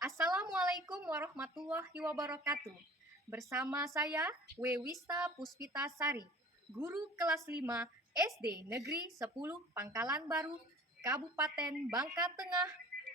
Assalamualaikum warahmatullahi wabarakatuh. Bersama saya Wewista Puspita Sari, guru kelas 5 SD Negeri 10 Pangkalan Baru, Kabupaten Bangka Tengah,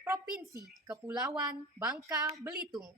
Provinsi Kepulauan Bangka Belitung.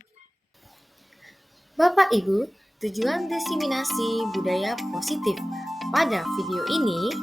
Bapak Ibu, tujuan diseminasi budaya positif pada video ini,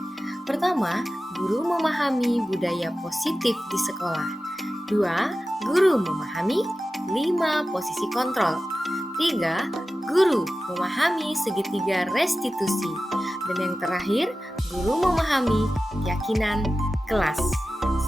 pertama, guru memahami budaya positif di sekolah. Dua, guru memahami 5 posisi kontrol. Tiga, guru memahami segitiga restitusi. Dan yang terakhir, guru memahami keyakinan kelas.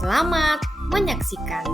Selamat menyaksikan.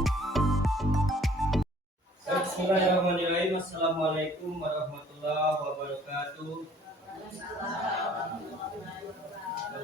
Bismillahirrahmanirrahim. Assalamualaikum warahmatullahi wabarakatuh.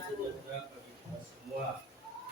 Sejahtera bagi kita semua.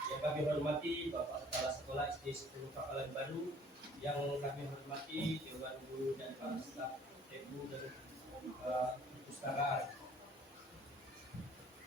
Yang kami hormati Bapak Kepala Sekolah SD 10 Pangkalan Baru, yang kami hormati Dewan Guru dan para staf TU dan perpustakaan.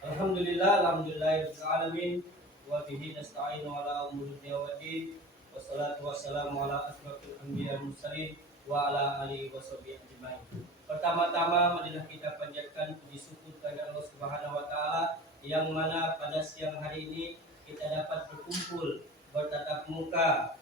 Alhamdulillahirabbil alamin wa bihi nasta'inu ala umuri dunya waddin. Wassalatu wassalamu ala asrofil anbiya mursalin wa ala alihi washabihi ajmain. Pertama-tama marilah kita panjatkan puji syukur kepada Allah Subhanahu wa taala yang mana pada siang hari ini kita dapat berkumpul bertatap muka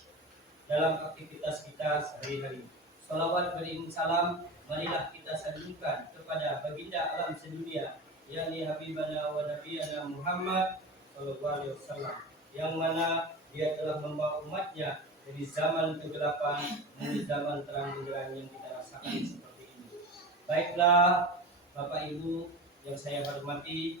dalam aktivitas kita sehari-hari. Salawat beriring salam marilah kita sanjungkan kepada baginda alam sedunia, yakni Habibana wa Nabiyana Muhammad sallallahu alaihi wasallam, yang mana dia telah membawa umatnya dari zaman kegelapan menuju zaman terang benderang yang kita rasakan seperti ini. Baiklah Bapak Ibu yang saya hormati,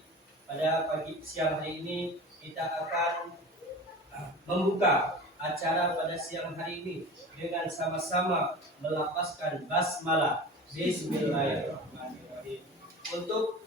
pada siang hari ini kita akan membuka acara pada siang hari ini dengan sama-sama melafazkan basmalah. Bismillahirrahmanirrahim. Untuk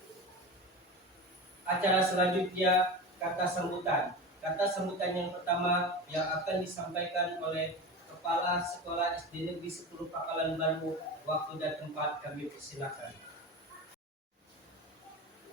acara selanjutnya, kata sambutan. Kata sambutan yang pertama yang akan disampaikan oleh Kepala Sekolah SD Negeri 10 Pangkalan Baru. Waktu dan tempat kami persilakan.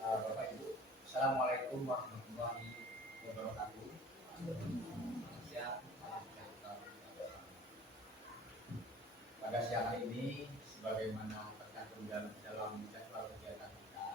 Bapak Ibu, Assalamualaikum warahmatullahi wabarakatuh. Siang, pada siang hari ini, sebagaimana tercantum dalam jadwal kegiatan kita,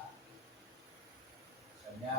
misalnya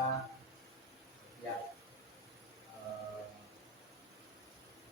setiap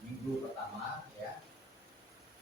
minggu pertama, ya,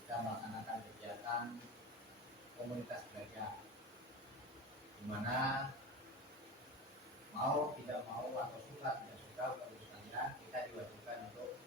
kita melaksanakan kegiatan komunitas belajar, di mana mau tidak mau atau suka tidak suka bagi sekalian kita diwajibkan untuk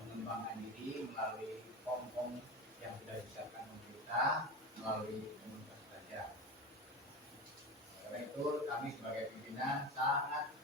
mengembangkan diri melalui form-form yang sudah disiapkan oleh kita melalui komunitas belajar. Karena itu kami sebagai pimpinan sangat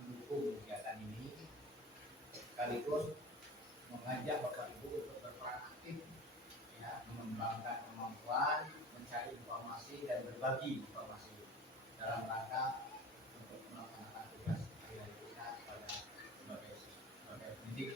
mendukung kegiatan ini, sekaligus mengajak Bapak Ibu untuk berperan aktif, ya, mengembangkan kemampuan, mencari informasi dan berbagi informasi dalam rangka melaksanakan tugas hari-hari kita sebagai pendidik.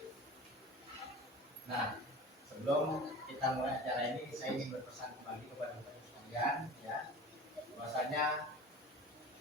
Nah, sebelum kita mulai acara ini, saya ingin berpesan kembali kepada Bapak Ibu sekalian, ya, bahwasanya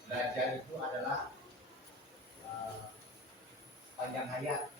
belajar itu adalah panjang hayat.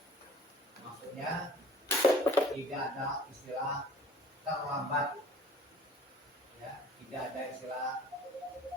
Maksudnya tidak ada istilah terlambat, ya, tidak ada istilah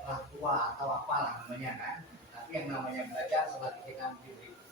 lah tua atau apalah namanya kan. Tapi yang namanya belajar, selagi kita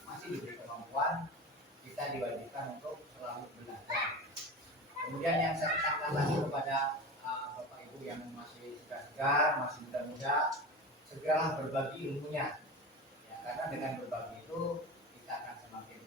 masih diberi kemampuan, kita diwajibkan untuk selalu belajar. Kemudian yang saya katakan lagi kepada Bapak Ibu yang masih segar, masih muda-muda, segeralah berbagi ilmunya, ya, karena dengan berbagi itu kita akan semakin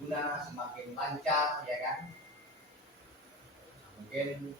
berguna, semakin lancar, ya kan. Mungkin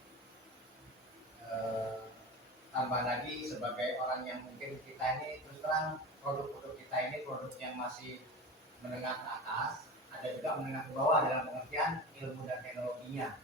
tambah lagi sebagai orang yang mungkin kita ini terus terang produk-produk kita ini produk yang masih menengah ke atas, ada juga menengah ke bawah dalam pengertian ilmu dan teknologinya.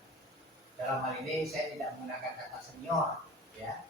Dalam hal ini saya tidak menggunakan kata senior, ya,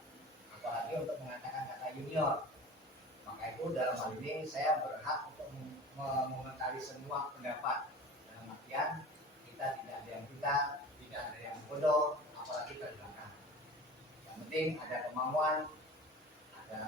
apalagi untuk mengatakan kata junior. Maka itu dalam hal ini saya berhak untuk mengomentari semua pendapat. Dalam artian kita tidak ada yang pintar, tidak ada yang bodoh, apalagi terbelakang. Yang penting ada kemauan, ada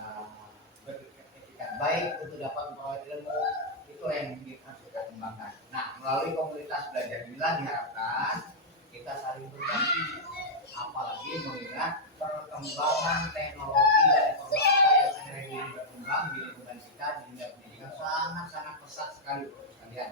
beretikat baik untuk dapat memperoleh ilmu, itu yang harus kita kembangkan. Nah, melalui komunitas belajar inilah diharapkan kita saling berbagi, apalagi mengingat perkembangan teknologi dan informatika yang akhir-akhir ini berkembang di lingkungan kita di dunia pendidikan sangat-sangat pesat sekali Bapak sekalian.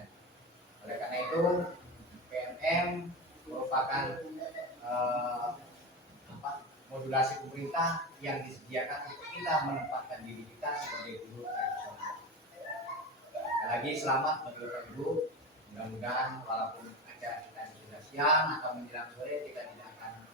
Oleh karena itu PMM merupakan modulasi pemerintah yang disediakan untuk kita menempatkan diri kita sebagai guru tradisional. Sekali lagi selamat bagi Bapak Ibu. Mudah-mudahan walaupun acara kita sudah siang atau menjelang sore kita tidak akan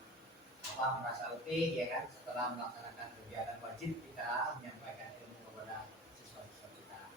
merasa letih ya kan setelah melaksanakan kegiatan wajib kita menyampaikan ilmu kepada siswa-siswa kita.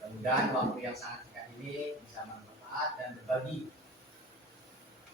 Mudah-mudahan waktu yang sangat singkat ini bisa bermanfaat dan berbagi.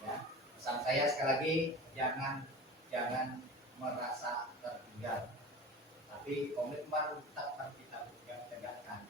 Ya, pesan saya sekali lagi jangan merasa tertinggal, tapi komitmen tetap harus kita tegakkan.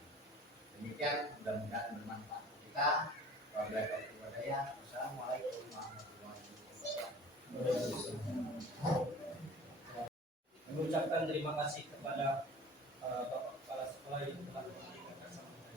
Demikian mudah-mudahan bermanfaat untuk kita. Wabillahi taufiq wal hidayah. Wassalamualaikum warahmatullahi wabarakatuh. Mengucapkan terima kasih kepada Bapak Kepala Sekolah yang telah memberi kata sambutan.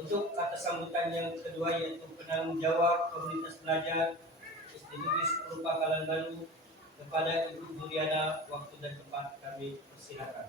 Untuk kata sambutan yang kedua yaitu penanggung jawab komunitas belajar SD Negeri 10 Pangkalan Baru kepada Ibu Juliana, waktu dan tempat kami persilakan.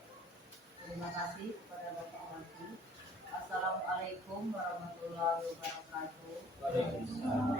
Terima kasih kepada Bapak Wati. Assalamualaikum warahmatullahi wabarakatuh. Waalaikumsalam.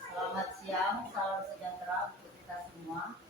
Selamat siang, salam sejahtera untuk kita semua.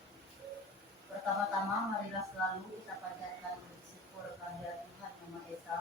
Pertama-tama marilah selalu kita panjatkan bersyukur kehadirat Tuhan Yang Maha Esa,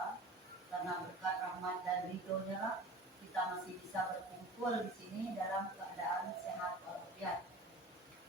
karena berkat rahmat dan ridho-Nya lah kita masih bisa berkumpul di sini dalam keadaan sehat walafiat.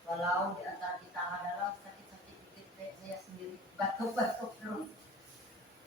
Walau di antara kita adalah sakit-sakit dikit, saya sendiri batuk-batuk terus.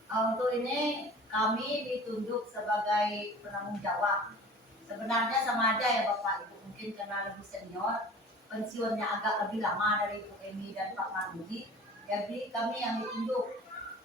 Untuk ini kami ditunjuk sebagai penanggung jawab. Sebenarnya sama aja ya Bapak Ibu, mungkin karena lebih senior, pensiunnya agak lebih lama dari Bu Emi dan Pak Marudi, jadi kami yang ditunjuk.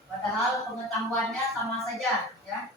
Padahal pengetahuannya sama saja ya.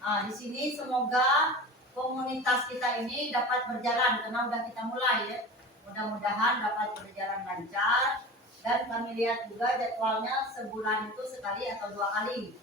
Nah, di sini semoga komunitas kita ini dapat berjalan karena udah kita mulai ya. Mudah-mudahan dapat berjalan lancar dan kami lihat juga jadwalnya sebulan itu sekali atau 2 kali.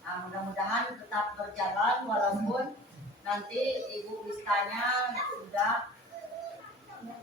Nah, mudah-mudahan tetap berjalan walaupun nanti Ibu Wistanya sudah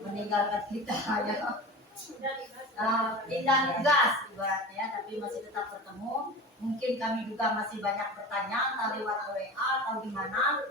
meninggalkan kita ya. Tidak tugas ibaratnya, tapi masih tetap bertemu. Mungkin kami juga masih banyak bertanya entah lewat WA atau gimana.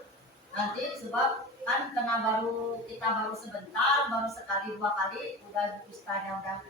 Nanti sebab kan karena kita baru sebentar, baru sekali 2 kali udah Wistanya udah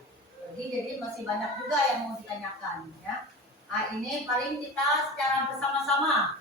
pergi, jadi masih banyak juga yang mau ditanyakan ya. Nah, ini paling kita secara bersama-sama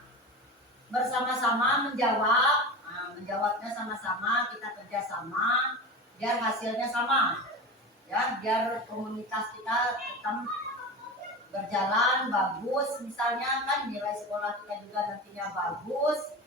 menjawab. Nah, menjawabnya sama-sama, kita kerjasama biar hasilnya sama ya, biar komunitas kita tetap berjalan bagus. Misalnya kan nilai sekolah kita juga nantinya bagus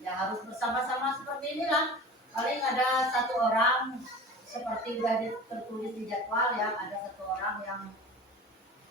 ya, harus bersama-sama seperti inilah. Paling ada 1 orang seperti sudah tertulis di jadwal ya, ada 1 orang yang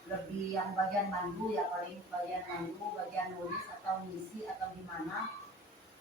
lebih yang bagian mandu ya, paling bagian mandu, bagian nulis atau ngisi atau gimana.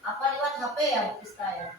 Apa lewat HP ya Bu Ista ya?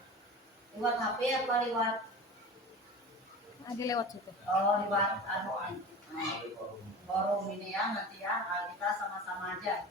Lewat HP apa lewat? Ada lewat situ. Oh, lewat forum ini ya nanti ya. Nah, kita sama-sama aja.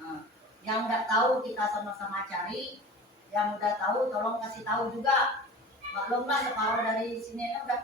Nah, yang nggak tahu kita sama-sama cari, yang udah tahu tolong kasih tahu juga. Maklumlah separuh dari sini udah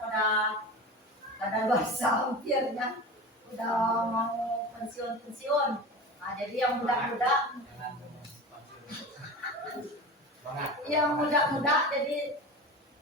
pada luar hampir ya. Udah mau pensiun. Nah, jadi yang muda-muda jadi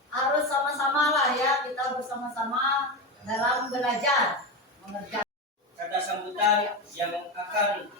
harus sama-sama lah ya, kita bersama-sama dalam belajar mengerjakan. Kata sambutan yang akan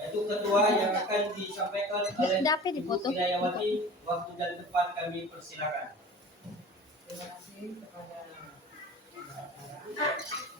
yaitu ketua yang akan disampaikan oleh Ibu Widayawati, waktu dan tempat kami persilakan. Terima kasih kepada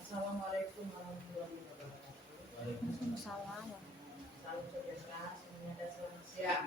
Assalamualaikum warahmatullahi wabarakatuh. Waalaikumsalam. Salam sejahtera semuanya dan selamat siang.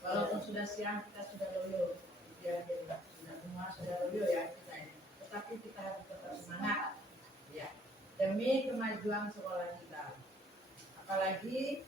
Walaupun sudah siang kita sudah loyo, ya sudah semua sudah loyo ya kita ini. Tetapi kita harus tetap semangat, ya demi kemajuan sekolah kita. Apalagi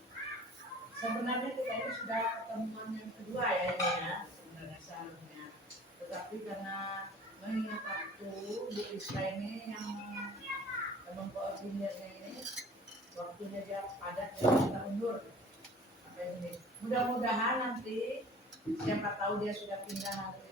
sebenarnya kita ini sudah pertemuan yang kedua ya ini ya sebenarnya seharusnya. Tetapi karena mengingat waktu Bu Ista ini yang mengkoordinirnya ini waktunya dia padat, jadi kita undur. Mudah-mudahan nanti siapa tahu dia sudah pindah nanti,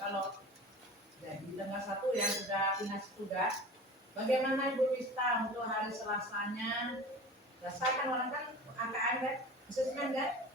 kalau jadi tanggal 1 ya sudah pindah tugas. Bagaimana Ibu Wista untuk hari Selasanya? Rasakan orang kan AKN kan, asesmen kan?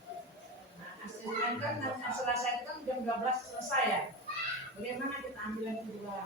Nah, asesmen kan Selasa itu kan jam 12 selesai ya. Bagaimana kita ambil yang kedua?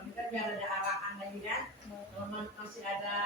Ini kan biar ada arahan lagi kan. Kalau masih ada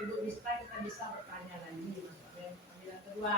Ibu Wista kita bisa bertanya lagi. Ambil yang kedua.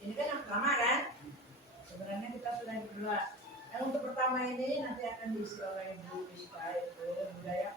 Ini kan yang pertama kan? Sebenarnya kita sudah yang kedua. Yang untuk pertama ini nanti akan diisi oleh Ibu Wista, itu budaya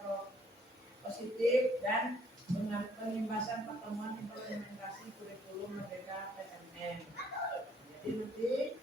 positif dan pengembasan pertemuan implementasi kurikulum Merdeka PNM. Jadi nanti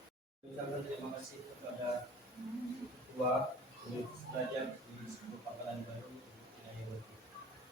Ucapkan terima kasih kepada Ketua Unit Belajar di sebuah Pangkalan Baru Inayawati.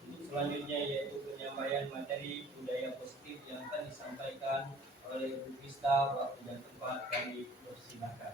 Untuk selanjutnya yaitu penyampaian materi budaya positif yang akan disampaikan oleh Ibu Vista. Waktu dan tempat kami persilakan.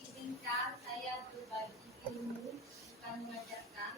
Izinkan saya berbagi ilmu, bukan mengajarkan.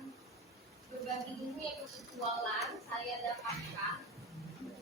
Berbagi ilmu yang kebetulan saya dapatkan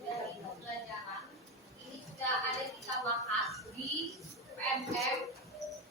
dari pembelajaran. Ini sudah ada kita bahas di PMM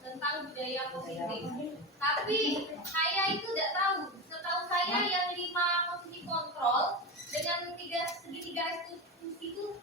tentang budaya positif. Tapi saya itu tidak tahu. Setahu saya yang 5 posisi kontrol dengan segitiga restitusi itu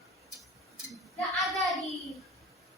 tidak ada di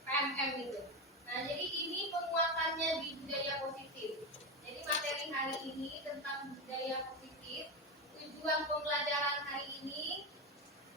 PMM itu. Nah, jadi ini penguatannya di budaya positif. Jadi materi hari ini tentang budaya positif. Tujuan pembelajaran hari ini,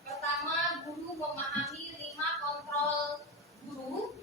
pertama, guru memahami 5 kontrol guru,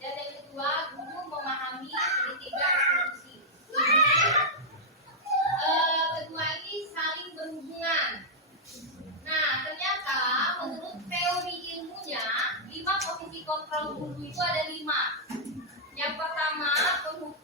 dan yang kedua, guru memahami segitiga restitusi. Kedua ini saling berhubungan. Nah, ternyata menurut teori ilmunya, 5 posisi kontrol guru itu ada 5. Yang pertama, penghukum.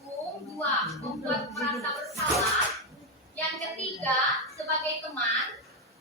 2, membuat merasa bersalah. Yang ketiga, sebagai teman.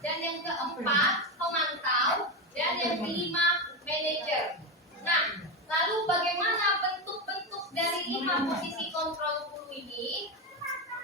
Dan yang keempat, pemantau. Dan yang kelima, manajer. Nah, lalu bagaimana bentuk-bentuk dari 5 posisi kontrol guru ini?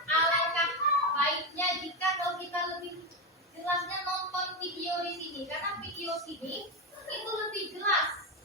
Alangkah baiknya jika kalau kita lebih jelasnya nonton video di sini, karena video sini itu lebih jelas.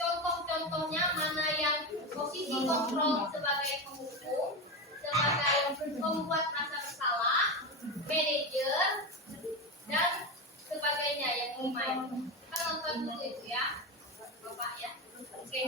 Contoh-contohnya mana yang posisi kontrol sebagai penghukum, sebagai pembuat rasa bersalah, manajer, dan sebagainya yang kelima itu. Kita nonton dulu itu ya, Bapak ya. Oke.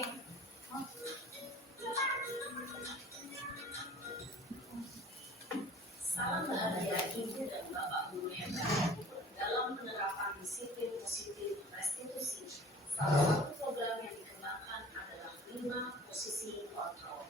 Salam bahagia Ibu dan Bapak Guru yang baik. Dalam penerapan disiplin positif restitusi, salah satu program yang dikembangkan adalah 5 posisi kontrol.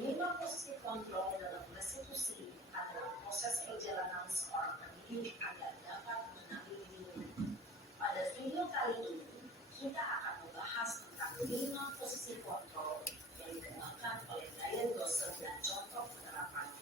5 posisi kontrol dalam restitusi adalah proses perjalanan seorang pendidik agar dapat mengenali dirinya. Pada video kali ini, kita akan membahas tentang 5 posisi kontrol yang dikembangkan oleh Diane Gosser dan contoh penerapannya.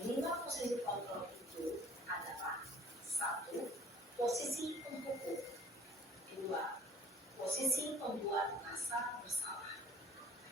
5 posisi kontrol itu adalah 1. Posisi penghukum. 2. Posisi pembuat rasa bersalah.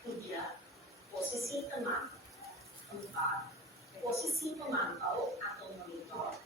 3. Posisi teman. 4. Posisi pemantau atau monitor.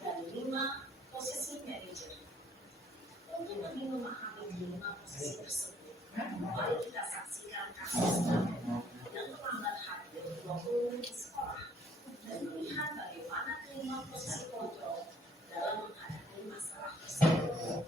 Dan 5. Posisi manajer. Untuk lebih memahami 5 posisi tersebut, mari kita saksikan kasus yang terlambat hadir 20 menit sekolah dan melihat bagaimana kelima posisi kontrol dalam menghadapi masalah tersebut.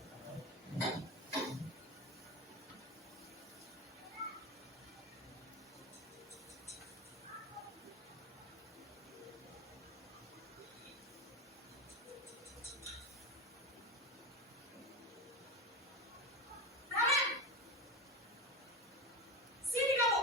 Sini kamu!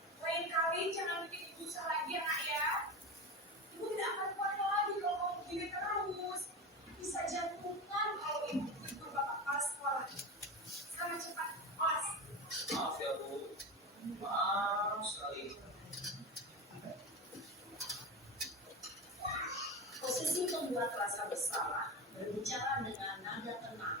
membuat rasa bersalah, berbicara dengan nada tenang,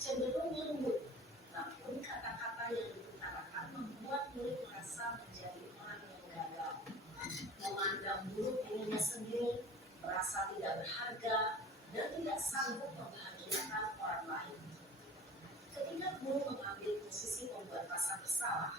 cenderung lembut, namun kata-kata yang diutarakan membuat murid merasa menjadi orang yang gagal, memandang buruk dirinya sendiri, merasa tidak berharga, dan tidak sanggup membahagiakan orang lain. Ketika guru mengambil posisi membuat rasa bersalah,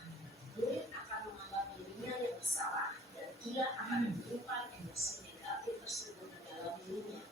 murid akan menganggap dirinya yang bersalah dan ia akan menyimpan emosi negatif tersebut di dalam dirinya.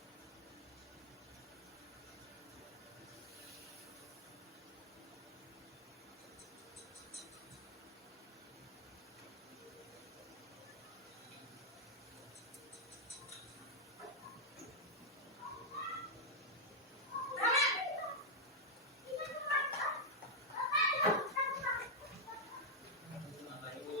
Bapak Ibu,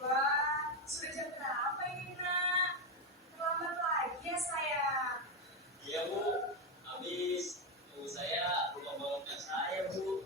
Wah, sudah jam berapa ini, Nak? Terlambat lagi ya, sayang. iya Bu, habis ibu saya lupa bawakan saya Bu.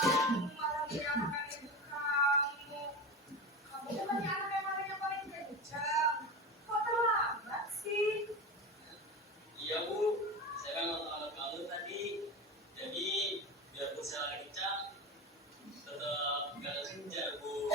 Kamu malah menyalahkan ibu kamu. Kamu bukannya anak yang marahnya paling kencang. Kok terlambat sih? Iya Bu, saya memang terlambat bangun tadi. Jadi biarpun saya lagi kencang, tetap gak ada senja Bu.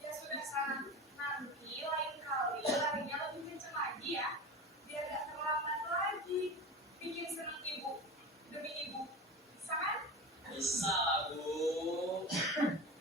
Ya sudah sana. Nanti lain kali larinya lebih kencang lagi ya. Biar gak terlambat lagi. Bikin seneng ibu. Demi ibu. Bisa kan? Bisa lah Bu.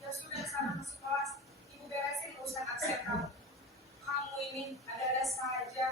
Ya sudah sana masuk kelas. Ibu beresin urusan absen kamu. Kamu ini ada-ada saja.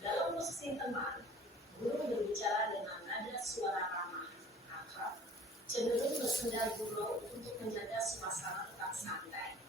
Dalam posisi teman, guru berbicara dengan nada suara ramah, akrab, cenderung bersenda gurau untuk menjaga suasana tetap santai.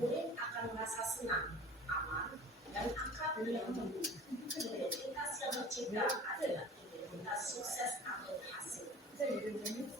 Murid akan merasa senang, aman, dan akrab dengan guru. Identitas yang tercipta adalah identitas sukses atau berhasil. Namun,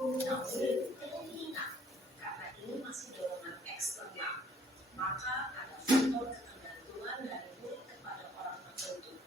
perlu diingat, karena ini masih dorongan eksternal, maka ada faktor ketergantungan dari murid kepada orang tertentu.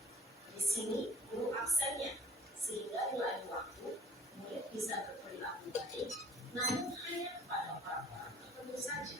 Di sini, guru absennya, sehingga di lain waktu, murid bisa berperilaku baik, namun hanya kepada orang-orang tertentu saja.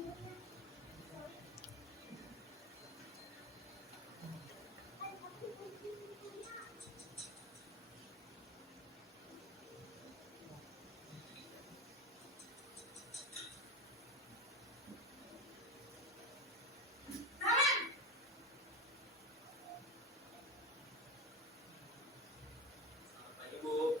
Bapak Ibu,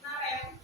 Naren,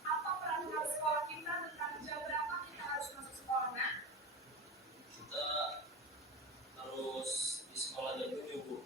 apa peraturan sekolah kita tentang jam berapa kita harus masuk sekolah, Nak? kita harus di sekolah jam 7 Bu.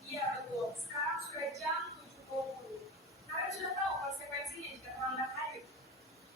Iya betul, sekarang sudah jam 7.20. Naren sudah tahu konsekuensinya jika terlambat hadir.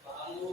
Paham Bu,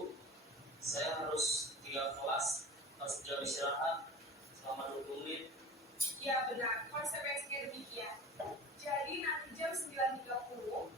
saya harus tinggal kelas, harus jam istirahat selama 20 menit. Iya benar, konsekuensinya demikian. Jadi nanti jam 9.30,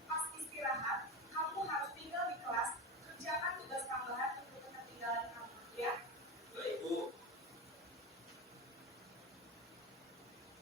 pas istirahat, kamu harus tinggal di kelas, kerjakan tugas tambahan untuk ketertinggalan kamu, ya? Baik Bu,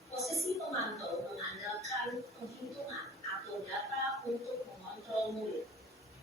Posisi pemantau mengandalkan penghitungan atau data untuk mengontrol murid.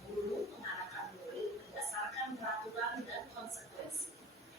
Guru mengarahkan murid berdasarkan peraturan dan konsekuensi.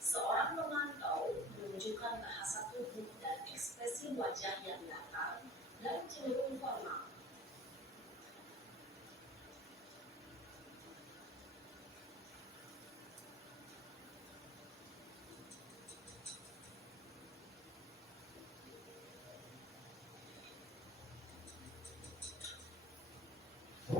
Seorang pemantau menunjukkan bahasa tubuh dan ekspresi wajah yang datar dan cenderung formal.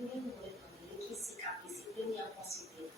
membimbing murid memiliki sikap disiplin yang positif,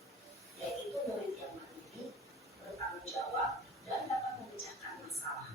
yaitu murid yang mandiri, bertanggung jawab, dan dapat memecahkan masalah.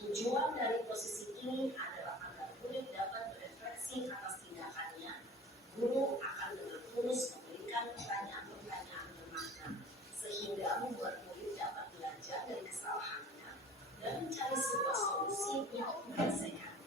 Tujuan dari posisi ini adalah agar murid dapat berefleksi atas tindakannya. Guru akan dengan tulus memberikan pertanyaan-pertanyaan bermakna, sehingga membuat murid dapat belajar dari kesalahannya dan mencari sebuah solusi untuk menyelesaikannya.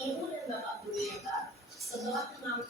Ibu dan bapak guru hebat, setelah kenal.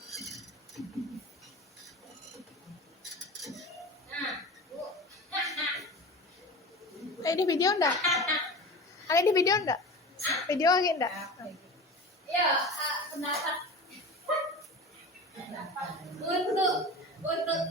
Nah, Bu. Ada di video enggak? Ada di video enggak? Video lagi enggak? Ya, pendapat untuk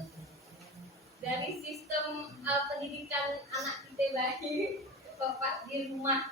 dari sistem pendidikan anak kita bayi, bapak di rumah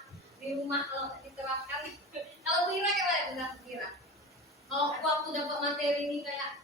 kalau diterapkan, kalau Wira gimana pendapat Wira? Kalau waktu dapat materi ini kayak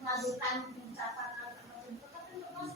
Melakukan pencatatan tertentu, tapi untuk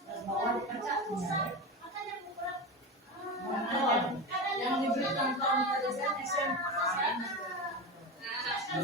baca pusat, makanya bukan yang diberi contoh tulisan SMA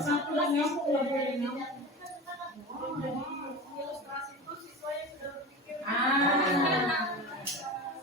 satu lagi nyambung lebih nyambung. Ilustrasi itu siswanya sudah berpikir.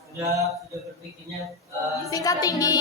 Sudah berpikirnya Tingkat tinggi.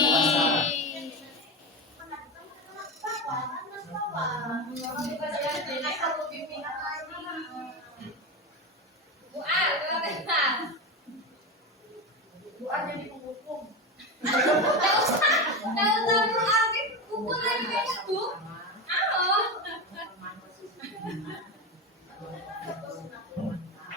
Bu A, gimana? Bu A jadi penghukum. Tahu arti buku lagi kayak Bu. Halo.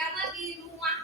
Karena di rumah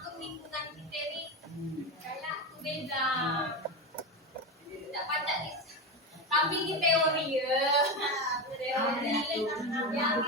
pun lingkungan kita ini kayak tuh beda. Tidak pacak di tapi di teori ya. Teori yang disampaikan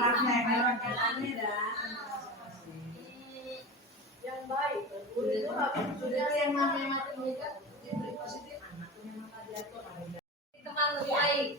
Yang baik, guru itu sudah yang namanya matematika diberi positif, anak itu memang diatur ada. teman lebih baik.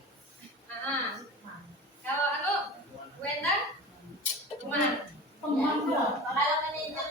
Kalau Wendan gimana? Kalau manajer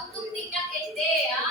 Untuk tingkat SD ya.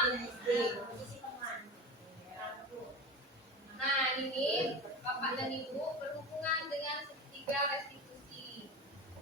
Nah ini Bapak dan Ibu berhubungan dengan segitiga restitusi.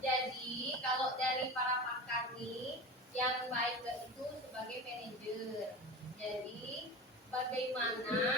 Jadi kalau dari para pakar nih yang baik itu sebagai manajer. Jadi bagaimana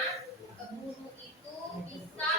guru itu bisa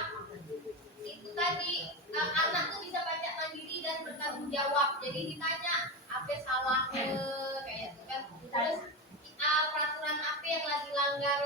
itu tadi anak tuh bisa baca mandiri dan bertanggung jawab. Jadi ditanya apa salahnya kayak itu kan. Terus peraturan apa yang lagi langgar,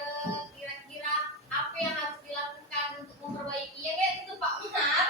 kira-kira apa yang harus dilakukan untuk memperbaiki ya kayak itu Pak Umar.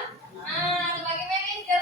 Sebagai manajer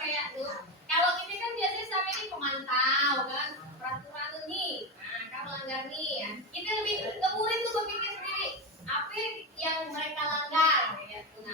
kayak tuh. Kalau kita kan biasanya sama ini pemantau kan peraturan ini. Kamu langgar nih ya. Kita lebih ke murid tuh berpikir sendiri apa yang mereka langgar kayak tuh.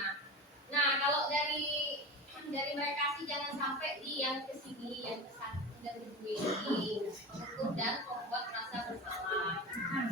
Nah kalau dari mereka sih jangan sampai di yang kesini yang kesatu dan kedua ini mengukur dan membuat rasa bersalah.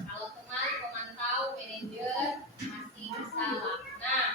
Kalau teman pemantau manajer masih bisa lah. Nah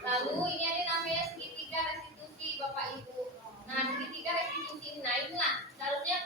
lalu ini ada namanya segitiga restitusi Bapak Ibu. Nah segitiga restitusi inilah seharusnya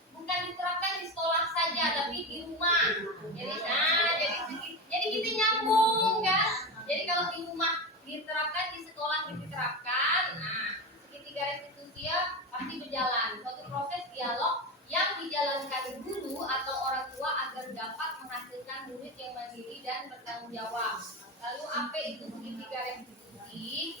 bukan diterapkan di sekolah saja tapi di rumah. Jadi kita nyambung kan. Jadi kalau di rumah diterapkan, di sekolah diterapkan. Nah segitiga restitusi ya pasti berjalan. Suatu proses dialog yang dijalankan guru atau orang tua agar dapat menghasilkan murid yang mandiri dan bertanggung jawab. Lalu apa itu segitiga restitusi?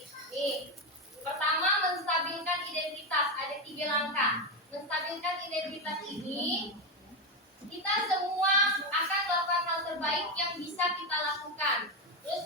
Nih, pertama menstabilkan identitas. Ada 3 langkah. Menstabilkan identitas ini, kita semua akan melakukan hal terbaik yang bisa kita lakukan. Terus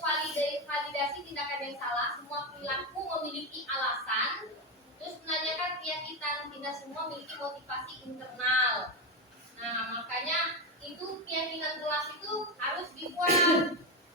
validasi tindakan yang salah, semua perilaku memiliki alasan. Terus menanyakan keyakinan, tidak semua memiliki motivasi internal. Nah, makanya itu keyakinan kelas itu harus dibuat.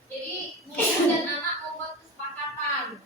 Jadi guru dan anak membuat kesepakatan.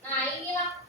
Nah inilah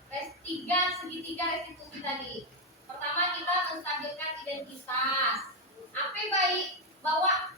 segitiga restitusi tadi. Pertama kita menstabilkan identitas. Apa baik bahwa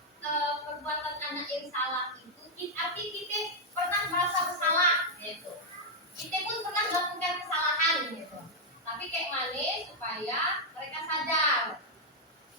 perbuatan anak yang salah itu arti kita pernah merasa bersalah gitu. Kita pun pernah melakukan kesalahan gitu. Tapi kayak mana supaya mereka sadar.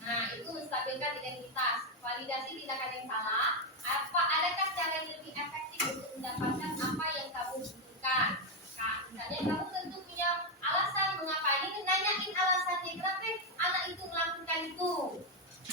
Nah, itu menstabilkan identitas. Validasi tindakan yang salah. Adakah cara yang lebih efektif untuk mendapatkan apa yang kamu butuhkan? Nah, misalnya kamu tentu punya alasan mengapa ini, nanyain alasannya kenapa anak itu melakukan itu.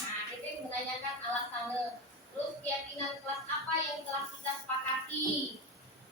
Nah, kita menanyakan alasannya. Terus keyakinan kelas apa yang telah kita sepakati.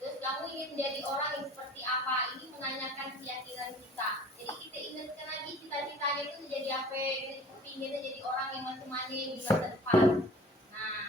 Terus kamu ingin menjadi orang yang seperti apa? Ini menanyakan keyakinan kita. Jadi kita ingatkan lagi cita-citanya itu menjadi apa? Kita inginnya jadi orang yang macam mana di masa depan. Nah,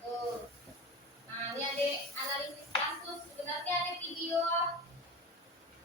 tuh. Nah, ini ada analisis kasus. Sebenarnya ada video.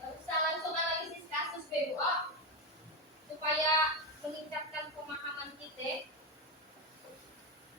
Bisa langsung analisis kasus BBO supaya meningkatkan pemahaman kita.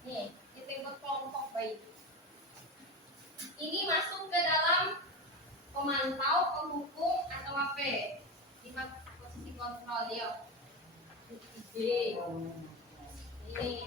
Nih, kita buat kelompok baik. Ini masuk ke dalam pemantau, penghukum atau apa? Di posisi kontrol ya. Ini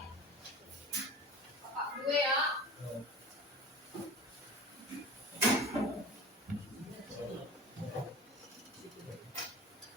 Bapak dua ya.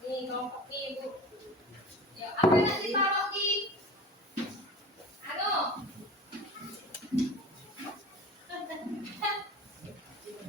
Ini kelompok nih Bu. Ya, apa yang nanti taruh di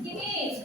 ini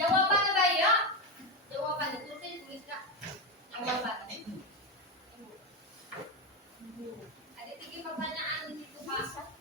jawabannya baik ya. Jawabannya tulis Kak. Jawaban. Ada 3 pertanyaan di situ Pak.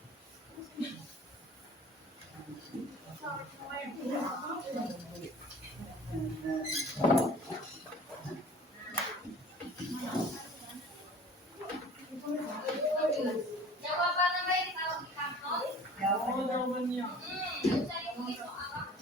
Jawabannya baik kalau di kantor. Jawabannya. Bisa ditulis soal apa?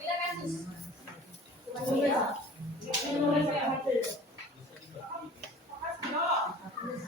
Beda kasus.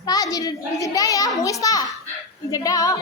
Lah, jeda ya, muis tah. Jeda. Oh.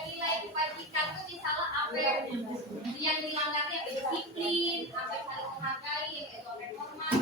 Nilai kebajikan itu misalnya apa yang dilanggarnya disiplin, apa yang saling menghargai, yang itu reformat.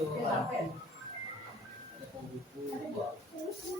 itu ada buku membuat posisi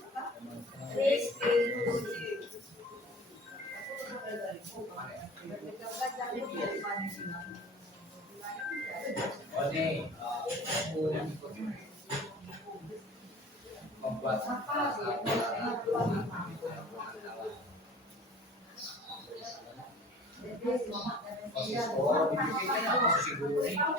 guru ini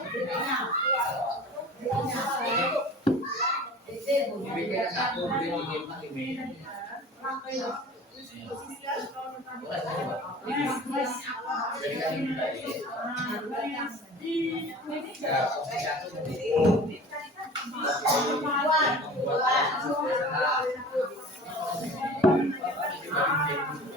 dibikin satu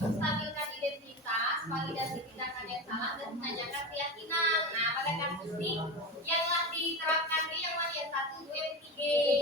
stabilkan identitas, validasi tindakan yang salah, dan menanyakan keyakinan. Nah, pada kasus ini yang telah diterapkan ini yang mana yang 1, 2, 3.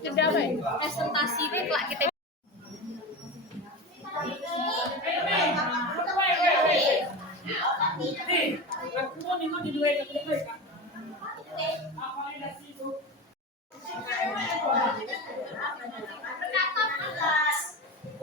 Jeda apa ya? Presentasi itu kelak kita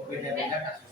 beda-beda kasus.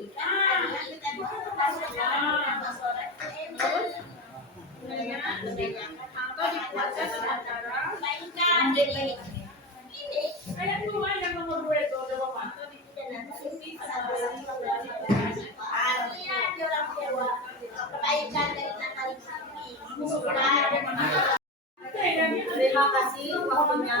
Terima kasih waktunya.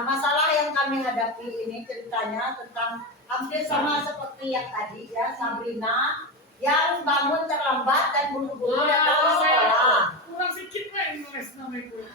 Masalah yang kami hadapi ini ceritanya tentang hampir sama seperti yang tadi ya, Sabrina yang bangun terlambat dan buru-buru datang ke sekolah.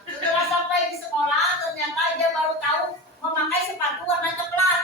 Setelah sampai di sekolah ternyata dia baru tahu memakai sepatu warna coklat.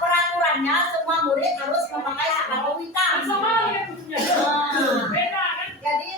Peraturannya semua murid harus memakai sepatu hitam. Jadi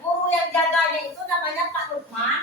guru yang jaganya itu namanya Pak Lukman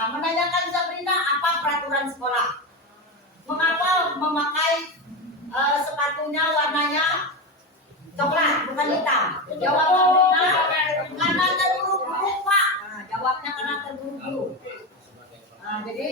menanyakan Sabrina apa peraturan sekolah. Mengapa memakai sepatunya warnanya coklat bukan hitam? Jawab Sabrina, karena terburu-buru Pak. Jawabnya karena terburu-buru. Jadi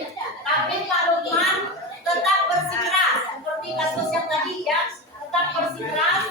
tapi Pak Lukman tetap bersikeras seperti kasus yang tadi ya, tetap bersikeras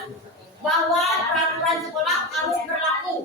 bahwa bahwa peraturan sekolah harus berlaku.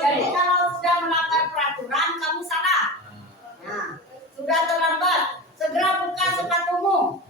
Jadi kalau sudah melanggar peraturan kamu salah. Nah, sudah terlambat, segera buka sepatumu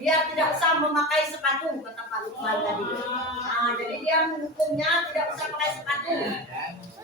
biar tidak usah memakai sepatu, kata Pak Lukman tadi. Nah, jadi dia menghukumnya tidak usah pakai sepatu.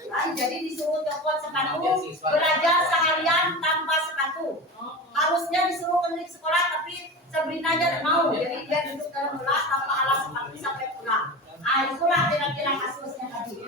Nah, jadi disuruh copot sepatu, belajar seharian tanpa sepatu. Harusnya disuruh ke sekolah, tapi Sabrina aja tidak mau. Jadi dia duduk dalam kelas tanpa alas sepatu sampai pulang. Nah, itulah kira-kira kasusnya tadi.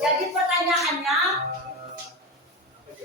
Jadi pertanyaannya,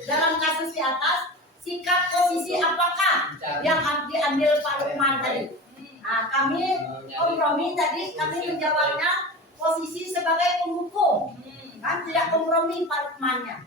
dalam kasus di atas, sikap posisi apakah yang diambil Pak Lukman tadi? Nah, kami kompromi tadi, kami menjawabnya posisi sebagai penghukum. Kan tidak kompromi Pak Lukmannya.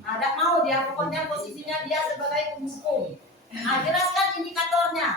Nah, tidak mau dia, pokoknya posisinya dia sebagai penghukum. Nah, jelaskan indikatornya.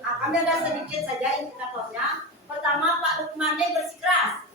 Nah, kami ada sedikit saja indikatornya. Pertama, Pak Lukmannya bersikeras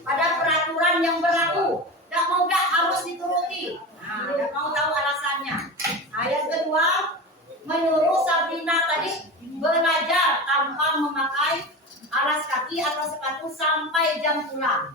pada peraturan yang berlaku. Tidak mau harus dituruti. Nah, tidak mau tahu alasannya. Nah, yang kedua, menyuruh Sabrina tadi belajar tanpa memakai alas kaki atau sepatu sampai jam pulang.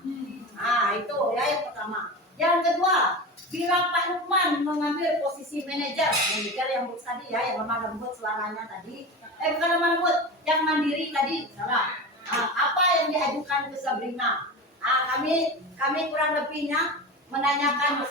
Nah, itu ya yang pertama. Yang kedua, bila Pak Lukman mengambil posisi manajer yang tadi ya, yang lemah lembut suaranya tadi, bukan lemah lembut, yang mandiri tadi, salah. Nah, apa yang diajukan ke Sabrina? Nah, kami kurang lebihnya menanyakan,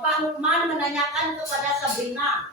Pak Lukman menanyakan kepada Sabrina,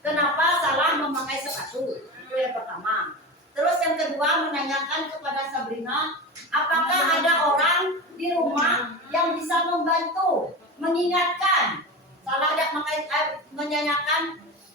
kenapa salah memakai sepatu? Itu yang pertama. Terus yang kedua menanyakan kepada Sabrina, apakah ada orang di rumah yang bisa membantu mengingatkan salah tidak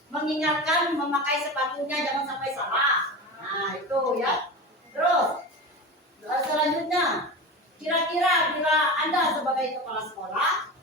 mengingatkan memakai sepatunya jangan sampai salah. Nah, itu ya. Terus selanjutnya, kira-kira bila Anda sebagai kepala sekolah,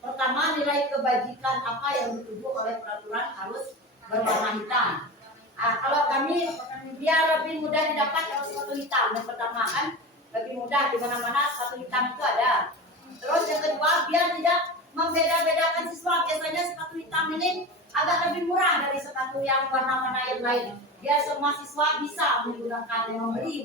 pertama nilai kebajikan apa yang dituju oleh peraturan harus berwarna hitam. Kalau kami biar lebih mudah didapat kalau sepatu hitam. Yang pertama kan lebih mudah, di mana-mana sepatu hitam itu ada. Terus yang kedua, biar tidak membeda-bedakan siswa. Biasanya sepatu hitam ini agak lebih murah dari sepatu yang warna-warna yang lain. Biar semua siswa bisa menggunakan yang membeli,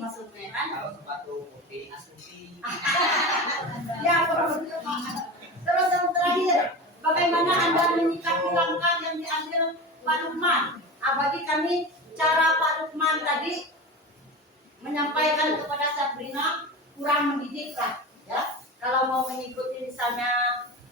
maksudnya kan. Kalau sepatu putih, asuti. Ya, terus yang terakhir, bagaimana Anda menyikapi langkah yang diambil Pak Lukman? Bagi kami, cara Pak Lukman tadi menyampaikan kepada Sabrina kurang mendidik lah, ya. Kalau mau mengikuti misalnya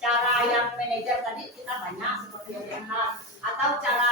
cara yang manajer tadi kita banyak seperti yang atau cara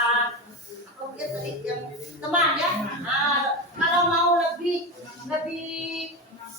yang teman ya. Kalau mau lebih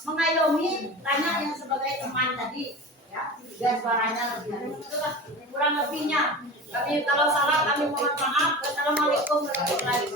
mengayomi, tanya yang sebagai teman tadi, ya. Biar suaranya lebih halus. Itulah kurang lebihnya. Tapi kalau salah kami mohon maaf. Wassalamualaikum warahmatullahi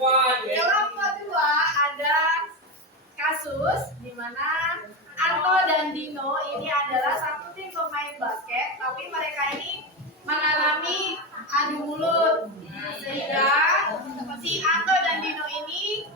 Yang kedua ada kasus di mana Anto dan Dino ini adalah satu tim pemain basket, tapi mereka ini mengalami adu mulut sehingga si Anto dan Dino ini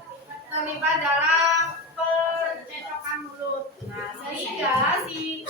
terlibat dalam pencecokan mulut. Nah, sehingga si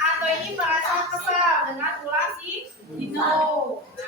Anto ini merasa kesal dengan ulah si Dino.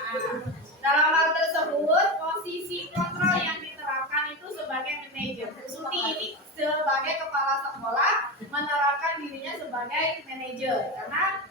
Nah, dalam hal tersebut, posisi kontrol yang diterapkan itu sebagai manajer. Suti ini sebagai kepala sekolah menerapkan dirinya sebagai manajer karena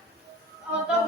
untuk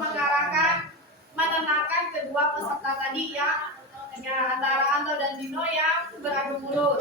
menenangkan kedua peserta tadi yang antara Anto dan Dino yang beradu mulut.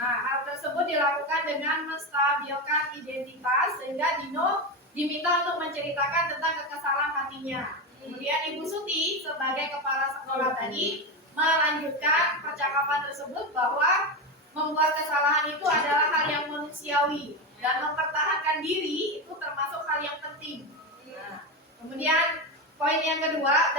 Nah, hal tersebut dilakukan dengan menstabilkan identitas sehingga Dino diminta untuk menceritakan tentang kekesalan hatinya. Kemudian Ibu Suti sebagai kepala sekolah tadi melanjutkan percakapan tersebut bahwa membuat kesalahan itu adalah hal yang manusiawi dan mempertahankan diri itu termasuk hal yang penting. Nah, kemudian Poin yang kedua,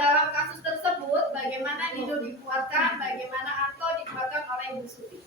dalam kasus tersebut, bagaimana Dino dikuatkan, bagaimana Anto dikuatkan oleh Ibu Suti.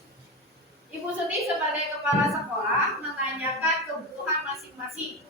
Ibu Suti sebagai kepala sekolah menanyakan kebutuhan masing-masing.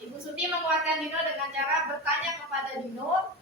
Ibu Suti menguatkan Dino dengan cara bertanya kepada Dino,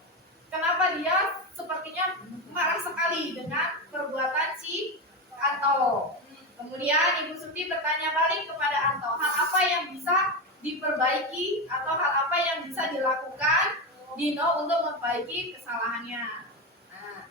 kenapa dia sepertinya marah sekali dengan perbuatan si Anto. Kemudian Ibu Suti bertanya balik kepada Anto, hal apa yang bisa diperbaiki atau hal apa yang bisa dilakukan Dino untuk memperbaiki kesalahannya. Nah,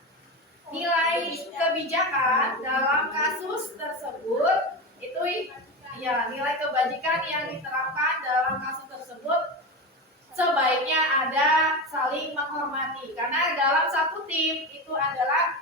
nilai kebijakan dalam kasus tersebut itu ya nilai kebajikan yang diterapkan dalam kasus tersebut sebaiknya ada saling menghormati karena dalam satu tim itu adalah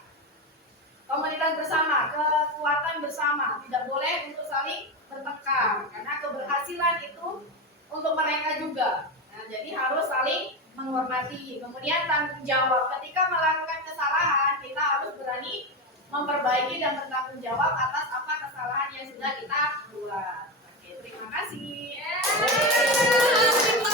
komunitas bersama, kekuatan bersama, tidak boleh untuk saling bertengkar karena keberhasilan itu untuk mereka juga. Nah, jadi harus saling menghormati. Kemudian tanggung jawab. Ketika melakukan kesalahan, kita harus berani memperbaiki dan bertanggung jawab atas apa kesalahan yang sudah kita buat. Oke, terima kasih.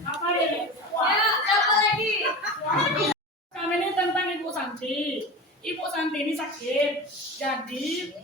Apa ini? Apa lagi? Kami ini tentang Ibu Santi. Ibu Santi ini sakit, jadi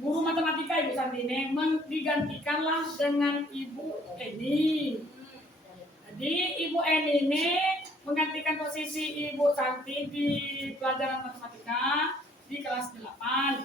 guru matematika Ibu Santi ini digantikanlah dengan Ibu Eni. Jadi Ibu Eni ini menggantikan posisi Ibu Santi di pelajaran matematika di kelas 8.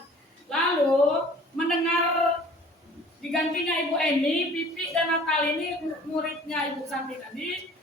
Lalu mendengar digantinya Ibu Eni, Pipi dan Natali ini muridnya Ibu Santi tadi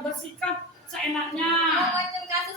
bersikap seenaknya,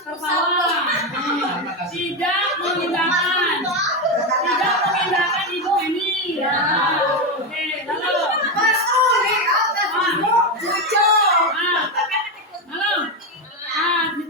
tertawa, tidak mengindahkan Ibu Eni. Ya. Oke, lalu,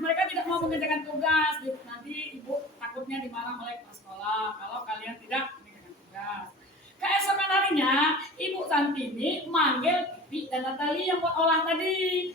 mereka tidak mau mengerjakan tugas. Nanti Ibu takutnya dimarah oleh kepala sekolah kalau kalian tidak mengerjakan tugas. Keesokan harinya, Ibu Santi ini manggil Pipi dan Natali yang buat olah tadi.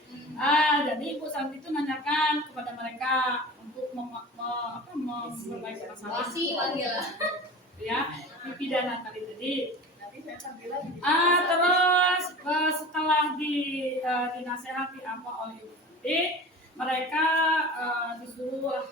Jadi Ibu Santi itu nanyakan kepada mereka untuk memperbaiki masalah. Ya, Pipi dan Natali tadi. Terus setelah dinasehati apa oleh Ibu Santi, mereka disuruh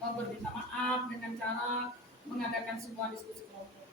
berminta maaf dengan cara mengadakan sebuah diskusi kelompok.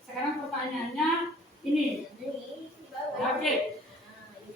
Sekarang pertanyaannya ini. Oke.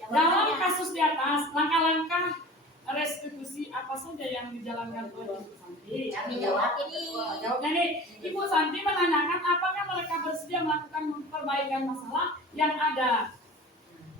Dalam kasus di atas, langkah-langkah restitusi apa saja yang dijalankan oleh Ibu Santi? Kami jawab ini. Jawabnya nih, Ibu Santi menanyakan apakah mereka bersedia melakukan perbaikan masalah yang ada.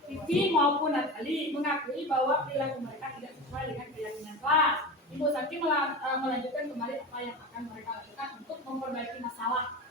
Pipi maupun Natali mengakui bahwa perilaku mereka tidak sesuai dengan keyakinan kelas. Ibu Santi melanjutkan kembali apa yang akan mereka lakukan untuk memperbaiki masalah.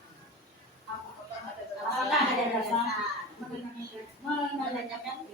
Apakah ada dasar menanyakan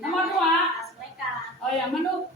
Nomor 2.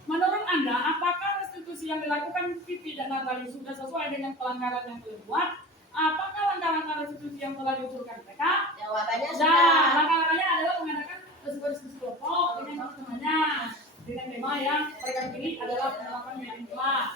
Menurut Anda, apakah restitusi yang dilakukan Pipi dan Natali sudah sesuai dengan pelanggaran yang telah dibuat? Apakah langkah-langkah restitusi yang telah diusulkan mereka? Jawabannya Nah, langkah-langkahnya adalah mengadakan diskusi kelompok dengan teman-temannya dengan tema yang mereka pilih adalah penerapan yang kelas.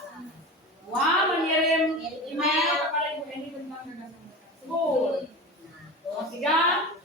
Mengirim email kepada Ibu Eni tentang gagasan mereka tersebut. Nomor 3.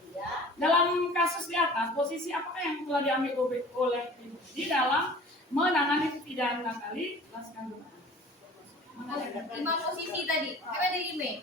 Dalam kasus di atas, posisi apakah yang telah diambil oleh Ibu Eni dalam menangani Pipi dan Natali? Jelaskan dulu. 5 posisi tadi. Kan ada email.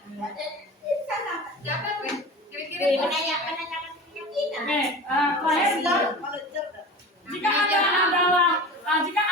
Siapa tuh? Kira-kira menanyakan terakhir. Jika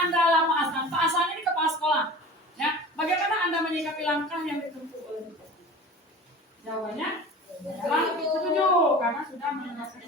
Anda adalah Pak Hasan ini kepala sekolah, ya, bagaimana Anda menyikapi langkah yang ditempuh oleh Ibu? Jawabannya setuju karena sudah menjelaskan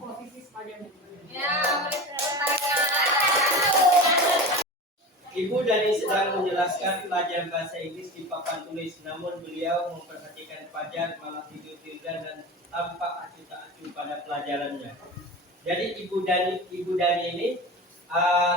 posisi sebagai Ya, Ibu Dani sedang menjelaskan pelajaran bahasa Inggris di papan tulis, namun beliau memperhatikan Fajar malah tidur-tiduran dan tampak acuh tak acuh pada pelajarannya. Jadi Ibu Dani ini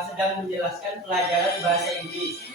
sedang menjelaskan pelajaran bahasa Inggris,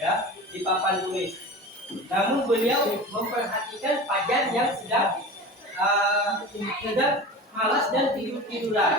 ya, di papan tulis. Namun beliau memperhatikan Fajar yang sedang malas dan tidur-tiduran.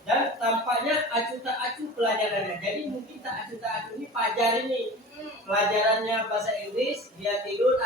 Dan tampaknya acuh tak acuh pelajarannya. Jadi mungkin tak acuh tak acuh ini Fajar ini. Pelajarannya bahasa Inggris, dia tidur,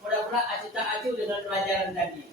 mudah-mudahan acuh tak acuh dengan pelajaran tadi.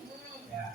Ya.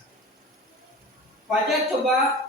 Fajar coba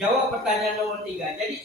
jawab pertanyaan nomor 3. Jadi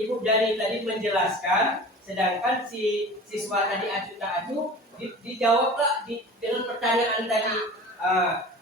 Ibu Dani tadi menjelaskan, sedangkan si siswa tadi acuh tak acuh dijawablah dengan pertanyaan tadi.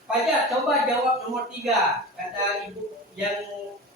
Fajar coba jawab nomor 3, kata ibu yang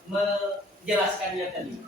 menjelaskannya tadi.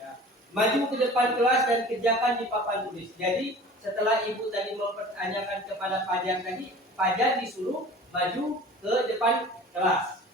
Ya. Maju ke depan kelas dan kerjakan di papan tulis. Jadi setelah ibu tadi mempertanyakan kepada Fajar tadi, Fajar disuruh maju ke depan kelas.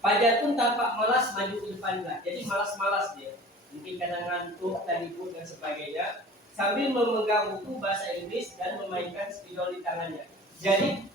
Fajar pun tampak malas maju ke depan kelas. Jadi malas-malas dia. Mungkin karena ngantuk tadi pun dan sebagainya. Sambil memegang buku bahasa Inggris dan memainkan spidol di tangannya. Jadi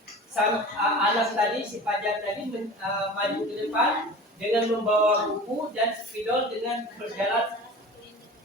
anak tadi, si Fajar tadi maju ke depan dengan membawa buku dan spidol dengan berjalan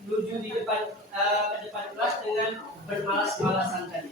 menuju di depan ke depan kelas dengan bermalas-malasan tadi.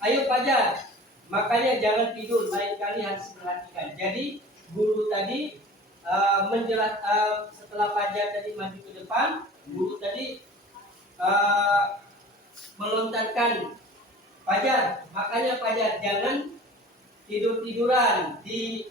Ayo Fajar, makanya jangan tidur, lain kali harus perhatikan. Jadi guru tadi setelah Fajar tadi maju ke depan, guru tadi melontarkan, Fajar, makanya Fajar jangan tidur-tiduran di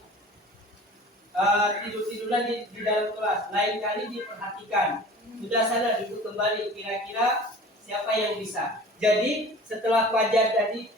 dalam kelas, lain kali diperhatikan. Sudah sana duduk kembali, kira-kira siapa yang bisa. Jadi setelah Fajar tadi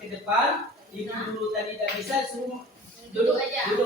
ke depan, ibu guru tadi tidak bisa, suruh duduk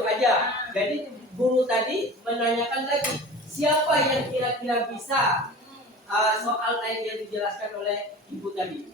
aja. Jadi guru tadi menanyakan lagi, siapa yang kira-kira bisa soal lain yang dijelaskan oleh ibu tadi.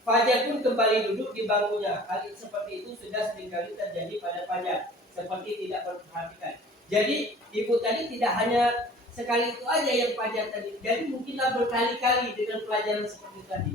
Fajar pun kembali duduk di bangkunya. Hal seperti itu sudah seringkali terjadi pada Fajar, seperti tidak memperhatikan. Jadi ibu tadi tidak hanya sekali itu aja yang Fajar tadi. Jadi mungkinlah berkali-kali dengan pelajaran seperti tadi.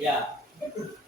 Ya,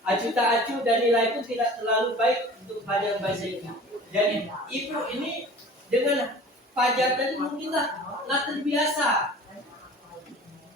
acuh tak acuh dan nilai itu tidak terlalu baik untuk pelajaran bahasa Inggris. Jadi ibu ini dengan Fajar tadi mungkinlah terbiasa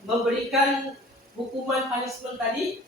memberikan hukuman punishment tadi,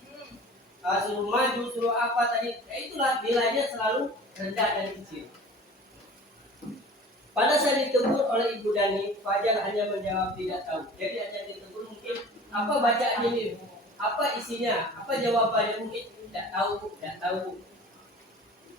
suruh maju, suruh apa tadi, itulah nilainya selalu rendah dan kecil. Pada saat ditegur oleh Ibu Dani, Fajar hanya menjawab tidak tahu. Jadi hanya ditegur mungkin apa bacaan ini, apa isinya, apa jawabannya, mungkin tidak tahu.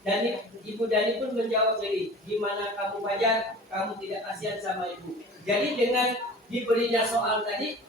Dan Ibu Dani pun menjawab lagi, gimana kamu Fajar, kamu tidak kasihan sama ibu. Jadi dengan diberinya soal tadi,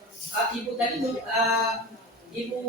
ibu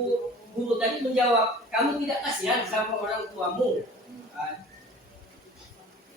guru tadi menjawab, kamu tidak kasihan sama orang tuamu.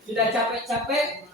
Sudah capek-capek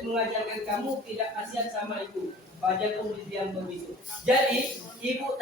mengajarkan kamu, tidak kasihan sama ibu. Fajar pun diam begitu. Jadi ibu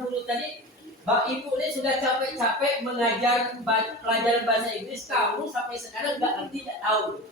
guru tadi, ibu ini sudah capek-capek mengajar pelajaran bahasa Inggris, kamu sampai sekarang nggak ngerti, nggak tahu.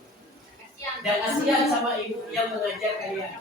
Dan kasihan sama ibu yang mengajar kalian.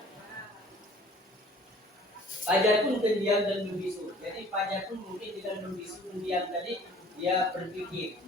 Fajar pun pendiam dan membisu. Jadi Fajar pun mungkin dengan membisu pendiam tadi, dia berpikir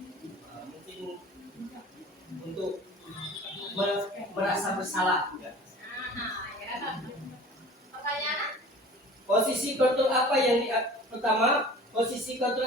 mungkin untuk merasa bersalah juga. Posisi kontrol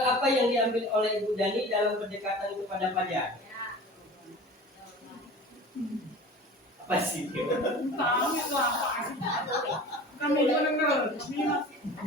apa yang diambil oleh Ibu Dani dalam pendekatan kepada Fajar? Apa sih?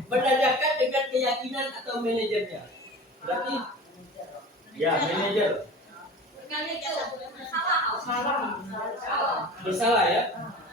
Berdasarkan dengan keyakinan atau manajernya. Berarti ya manajer. Bersalah ya.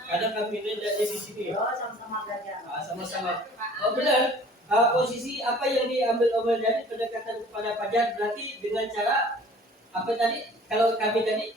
Kadang kami tidak di sini. Sama-sama belajar. Sama-sama. Oh benar. Posisi apa yang diambil oleh Dani pendekatan kepada Fajar berarti dengan cara apa tadi? Kalau kami tadi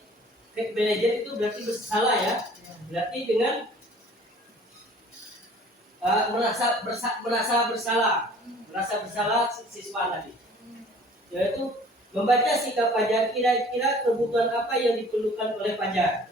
manajer itu berarti bersalah ya. Berarti dengan merasa bersalah siswa tadi. Yaitu membaca sikap Fajar, kira-kira kebutuhan apa yang diperlukan oleh Fajar.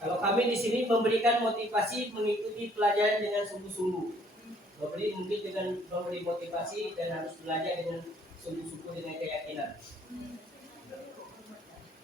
Kalau kami di sini memberikan motivasi mengikuti pelajaran dengan sungguh-sungguh. Mungkin dengan memberi motivasi dan harus belajar dengan sungguh-sungguh dengan keyakinan.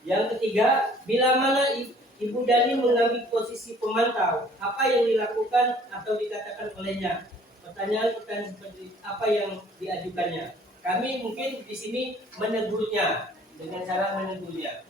Yang ketiga, bila mana Ibu Dani mengambil posisi pemantau, apa yang dilakukan atau dikatakan olehnya? Pertanyaan seperti apa yang diajukannya? Kami mungkin di sini menegurnya dengan cara menegurnya.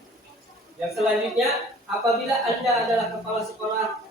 Yang selanjutnya, apabila Anda adalah kepala sekolah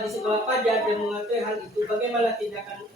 di sekolah Fajar dan mengetahui hal itu, bagaimana tindakan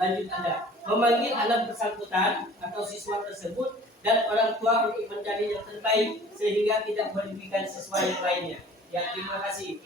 lanjut Anda memanggil anak bersangkutan atau siswa tersebut dan orang tua untuk mencari yang terbaik sehingga tidak merugikan siswa yang lainnya. Ya, terima kasih.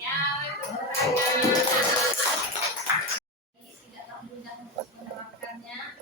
Tidaklah mudah untuk menerapkannya.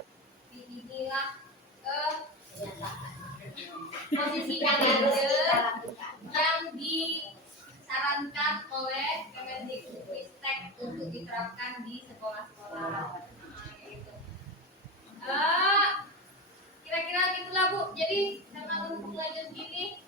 Inilah posisi yang disarankan oleh Kemendikbudristek untuk diterapkan di sekolah-sekolah. Gitu. Kira-kira gitulah Bu. Jadi karena berhubung lanjut gini.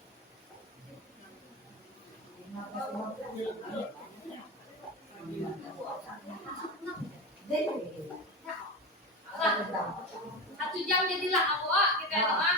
Satu jam jadilah aku kita doa.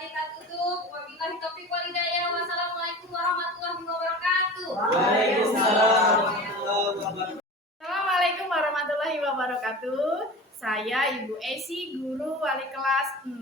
Kita tutup. Wabillahi taufiq wal hidayah. Wassalamualaikum warahmatullahi wabarakatuh. Waalaikumsalam warahmatullahi wabarakatuh. Assalamualaikum warahmatullahi wabarakatuh. Saya Ibu Esi, guru wali kelas 6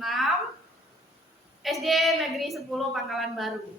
SD Negeri 10 Pangkalan Baru.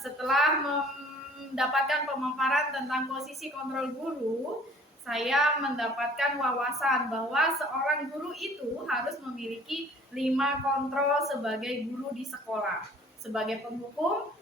Setelah mendapatkan pemaparan tentang posisi kontrol guru, saya mendapatkan wawasan bahwa seorang guru itu harus memiliki 5 kontrol sebagai guru di sekolah. Sebagai penghukum,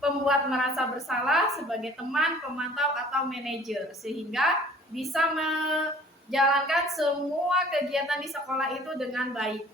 pembuat merasa bersalah, sebagai teman, pemantau, atau manajer. Sehingga bisa menjalankan semua kegiatan di sekolah itu dengan baik.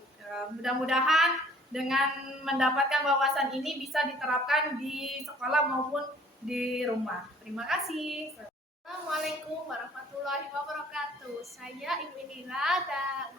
Mudah-mudahan dengan mendapatkan wawasan ini bisa diterapkan di sekolah maupun di rumah. Terima kasih. Assalamualaikum warahmatullahi wabarakatuh. Saya Ibu Indira,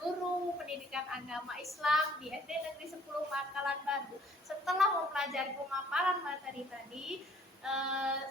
guru pendidikan agama Islam di SD Negeri 10 Pangkalan Baru. Setelah mempelajari pemaparan materi tadi,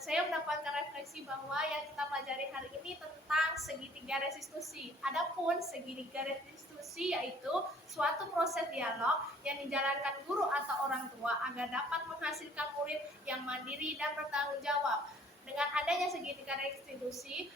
saya mendapatkan refleksi bahwa yang kita pelajari hari ini tentang segitiga restitusi. Adapun segitiga restitusi yaitu suatu proses dialog yang dijalankan guru atau orang tua agar dapat menghasilkan murid yang mandiri dan bertanggung jawab. Dengan adanya segitiga restitusi,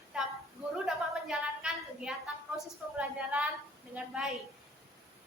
guru dapat menjalankan kegiatan proses pembelajaran dengan baik.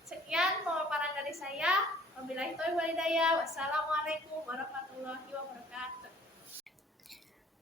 Sekian pemaparan dari saya. Wabillahi taufiq wal hidayah. Wassalamualaikum warahmatullahi wabarakatuh.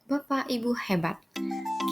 Bapak Ibu hebat.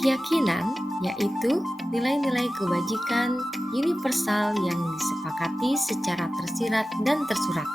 Keyakinan yaitu nilai-nilai kebajikan universal yang disepakati secara tersirat dan tersurat,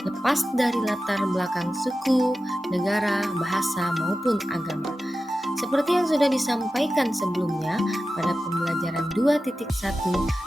lepas dari latar belakang suku, negara, bahasa, maupun agama. Seperti yang sudah disampaikan sebelumnya pada pembelajaran 2.1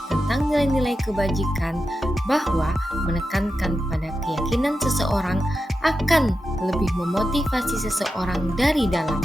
tentang nilai-nilai kebajikan, bahwa menekankan pada keyakinan seseorang akan lebih memotivasi seseorang dari dalam.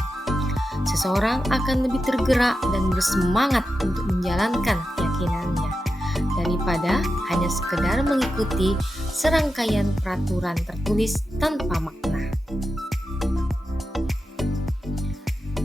Seseorang akan lebih tergerak dan bersemangat untuk menjalankan keyakinannya daripada hanya sekedar mengikuti serangkaian peraturan tertulis tanpa makna.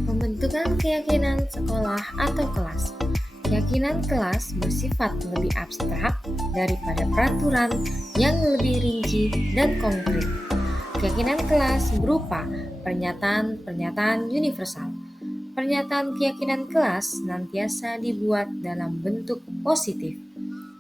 Pembentukan keyakinan sekolah atau kelas. Keyakinan kelas bersifat lebih abstrak daripada peraturan yang lebih rinci dan konkret. Keyakinan kelas berupa pernyataan-pernyataan universal. Pernyataan keyakinan kelas senantiasa dibuat dalam bentuk positif.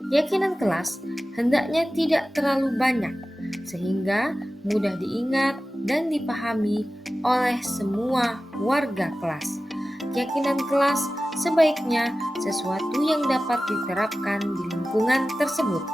Keyakinan kelas hendaknya tidak terlalu banyak, sehingga mudah diingat dan dipahami oleh semua warga kelas. Keyakinan kelas sebaiknya sesuatu yang dapat diterapkan di lingkungan tersebut.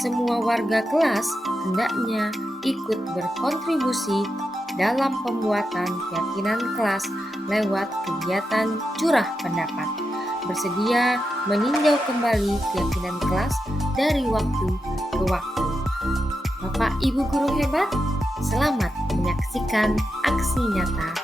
Semua warga kelas hendaknya ikut berkontribusi dalam pembuatan keyakinan kelas lewat kegiatan curah pendapat. Bersedia meninjau kembali keyakinan kelas dari waktu ke waktu. Bapak Ibu guru hebat, selamat menyaksikan aksi nyata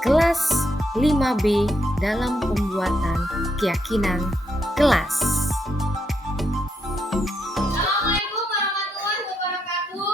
kelas 5B dalam pembuatan keyakinan kelas. Assalamualaikum warahmatullahi wabarakatuh.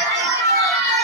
Anak-anak,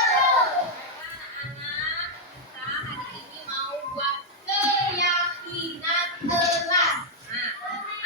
kita hari ini mau buat keyakinan kelas. Nah,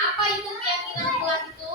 apa itu keyakinan kelas itu?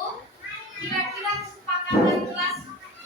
Kira-kira kesepakatan kelas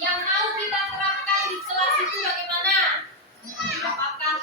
yang mau kita terapkan di kelas itu bagaimana? Apakah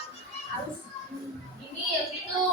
harus ini yang situ?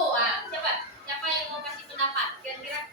Siapa yang mau kasih pendapat? Kira-kira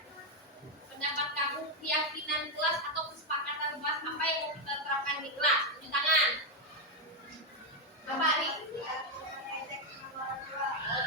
pendapat kamu keyakinan kelas atau kesepakatan kelas apa yang mau kita terapkan di kelas? Tunjuk tangan. Bapak Ari.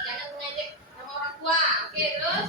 Jangan mengejek sama orang tua. Oke, terus?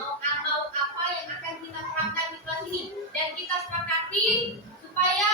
mau apa yang akan kita terapkan di kelas ini, dan kita sepakati supaya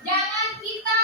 jangan kita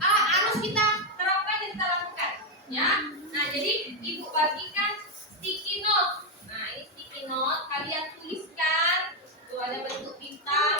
harus kita terapkan dan kita lakukan, ya. Nah, jadi ibu bagikan sticky note. Nah, ini sticky note, kalian tuliskan. Tuh ada bentuk bintang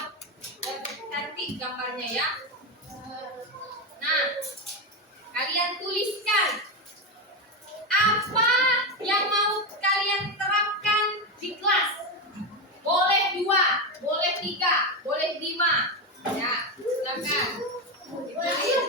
dan cantik gambarnya, ya. Nah, kalian tuliskan apa yang mau kalian terapkan di kelas. Boleh 2, boleh 3, boleh 5. Ya, silakan. Ditulis.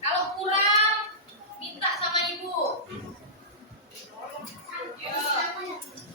Kalau kurang, minta sama ibu.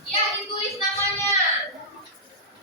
Ya, ditulis namanya.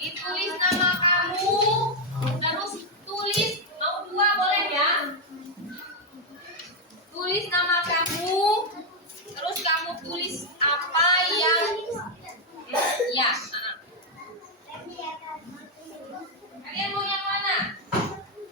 Ditulis nama kamu, terus tulis mau 2 boleh ya. Tulis nama kamu, terus kamu tulis apa yang ya. Kalian mau yang mana?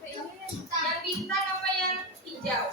Yang bintang apa yang hijau?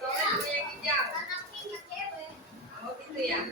Soalnya apa yang hijau? Oh gitu ya.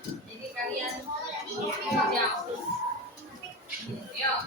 Jadi kalian hijau. Yuk.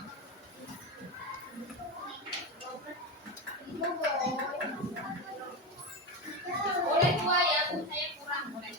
Boleh 2 ya, saya kurang boleh.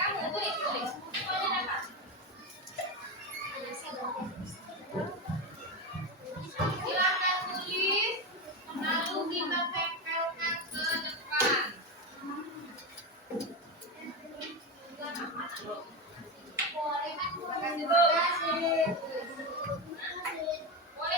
Kamu tulis. Semuanya dapat. Silakan tulis, lalu kita tempelkan ke depan. Boleh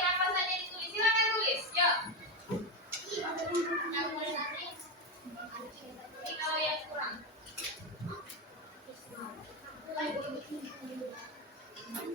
apa saja ditulis, silakan tulis. Yuk. Ini kalau yang kurang.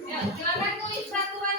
Ya, silakan tulis peraturan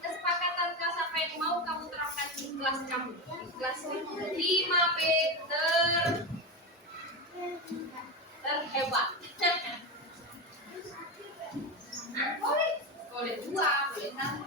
kesepakatan kelas apa yang mau kamu terapkan di kelas kamu. Di kelas 5B terhebat. Nah, boleh 2, boleh 1.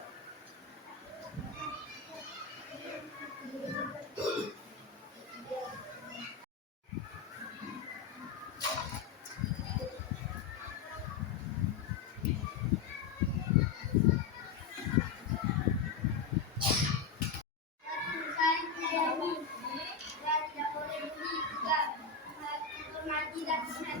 Ya, terima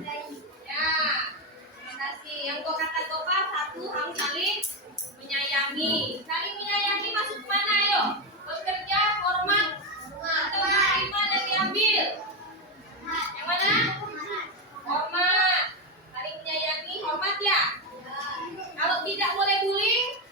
kasih. Yang kata Gopar 1 harus saling menyayangi. Saling menyayangi masuk mana ayo? Bekerja, hormat, atau menerima dan diambil? Yang mana? Hormat. Saling menyayangi, hormat ya? Kalau tidak boleh bullying?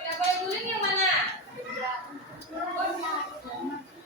Tidak boleh bullying yang mana?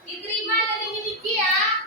Diterima dan dimiliki ya.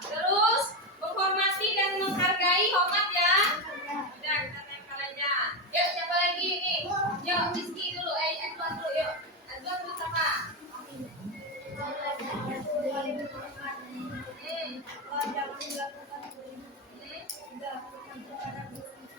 Terus menghormati dan menghargai, hormat ya. Udah kita tempel aja. Yuk siapa lagi ini? Yuk Rizky dulu, Edwan dulu yuk. Edwan dulu siapa?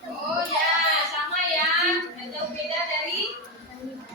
Oh ya, sama ya. Tidak jauh beda dari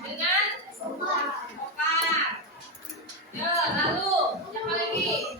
dengan Gopar. Ya, lalu siapa lagi?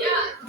Ya.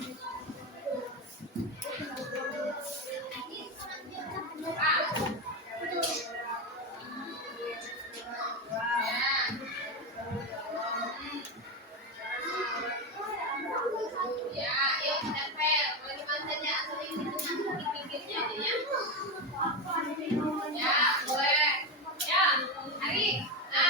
Ah.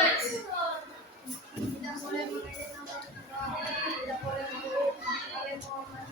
Tidak boleh mengejek nama Tuhan. Tidak boleh menghormati Tuhan.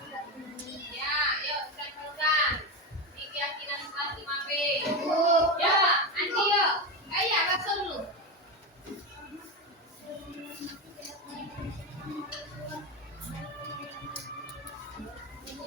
Ya, yuk stempelkan di keyakinan kelas 5B. Ya, Andi yuk. Ya, bakso dulu.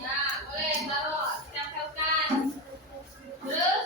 Ya, boleh taruh, stempelkan. Terus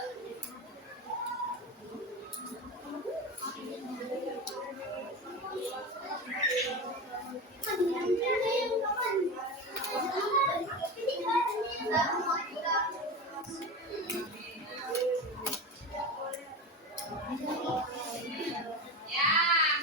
ya,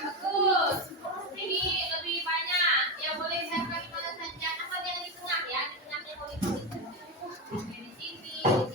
bagus. Ini lebih banyak. Ya boleh stempel di mana saja. Apa jangan di tengah ya? Di tengahnya boleh di sini. Yuk.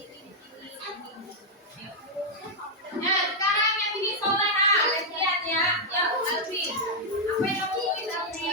Nah, sekarang yang ini Soleha. Lihat ya. Yuk, Alfi. Apa yang kamu tulis, Alfi?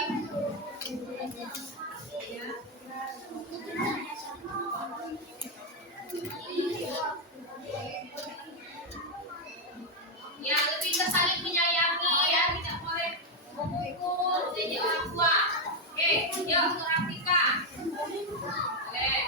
Ya, lebih ke saling menyayangi ya, tidak boleh memukul, menjadi orang tua. Oke, yuk untuk Rafika. Boleh.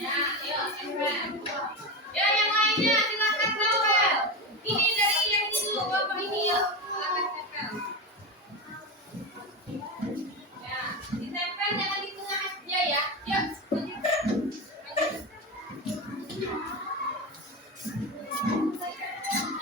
Ya, yuk, stempel. Ya, yang lainnya silakan Noel. Ini dari yang ini dulu, Bapak ini yuk. Silakan stempel. Ya, ditempel jangan di tengah aja ya. Yuk, lanjut. Lanjut.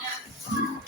Ya.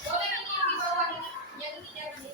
Boleh ini yang di bawah ini. Yang ini jangan di.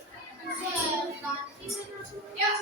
Yuk,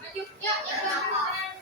maju. Yuk, yang belakang.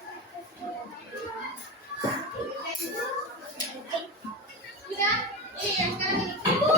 Sudah? Ini yang sekarang ini. Ibu.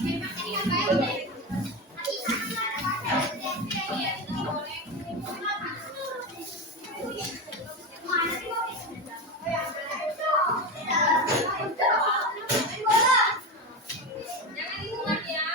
Ini apa ya? Jangan di tengah ya.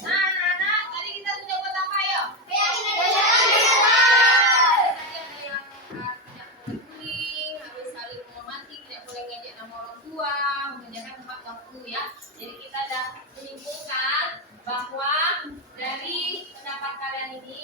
Nah, anak-anak, tadi kita sudah buat apa ya? Tidak boleh bullying, harus saling menghormati, tidak boleh ngejek nama orang tua, mengerjakan tepat waktu ya. Jadi kita sudah menyimpulkan bahwa dari pendapat kalian ini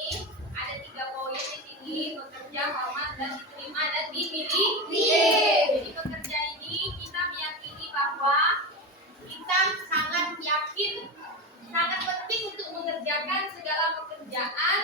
ada 3 poin di sini: bekerja, hormat, dan diterima dan dimiliki. Jadi bekerja ini kita meyakini bahwa kita sangat yakin, sangat penting untuk mengerjakan segala pekerjaan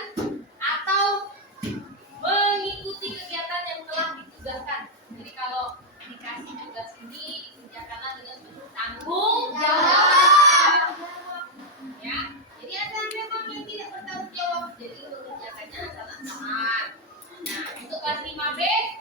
atau mengikuti kegiatan yang telah ditugaskan. Jadi kalau dikasih tugas ini, dikerjakanlah dengan penuh tanggung jawab. Ya, jadi ada memang yang tidak bertanggung jawab, jadi mengerjakannya salah-salah. Nah, untuk kelas 5B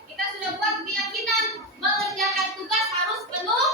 kita sudah buat keyakinan mengerjakan tugas harus penuh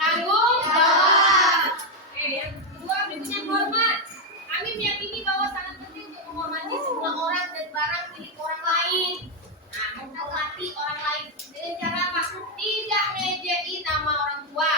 tanggung jawab. Oke, yang kedua berikutnya hormat. Kami meyakini bahwa sangat penting untuk menghormati semua orang dan barang milik orang lain. Nah, menghormati orang lain dengan cara apa? Tidak ngejeki nama orang tua.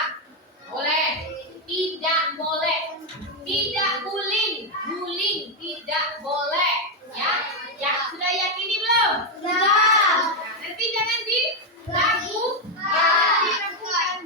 Boleh. Tidak boleh. Tidak bullying. Bullying tidak boleh. Ya, yang sudah yakini belum? Sudah. Nah, nanti jangan dilakukan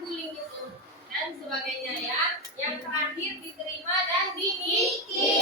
bullying itu dan sebagainya ya. Yang terakhir diterima dan dimiliki.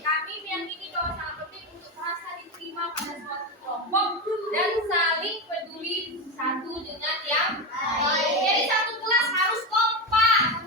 Kami meyakini bahwa sangat penting untuk merasa diterima pada suatu kelompok dan saling peduli satu dengan yang lain. Jadi satu kelas harus kompak.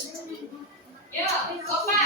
Yuk, Sofa.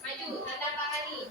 Maju, tanda tangani.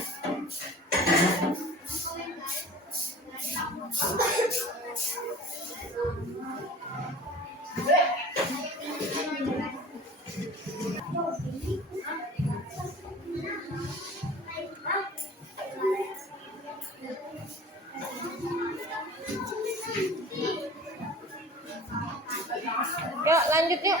Yuk, lanjut yuk.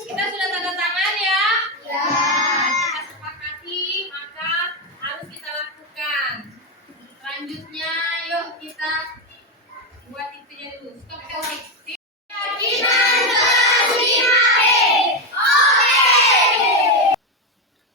Kita sudah tanda tangan ya? Ya. Kita sepakati, maka harus kita lakukan. Selanjutnya, yuk kita buat itunya dulu. Stop teori.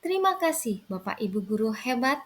Terima kasih Bapak Ibu guru hebat.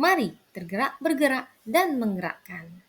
Mari tergerak, bergerak, dan menggerakkan.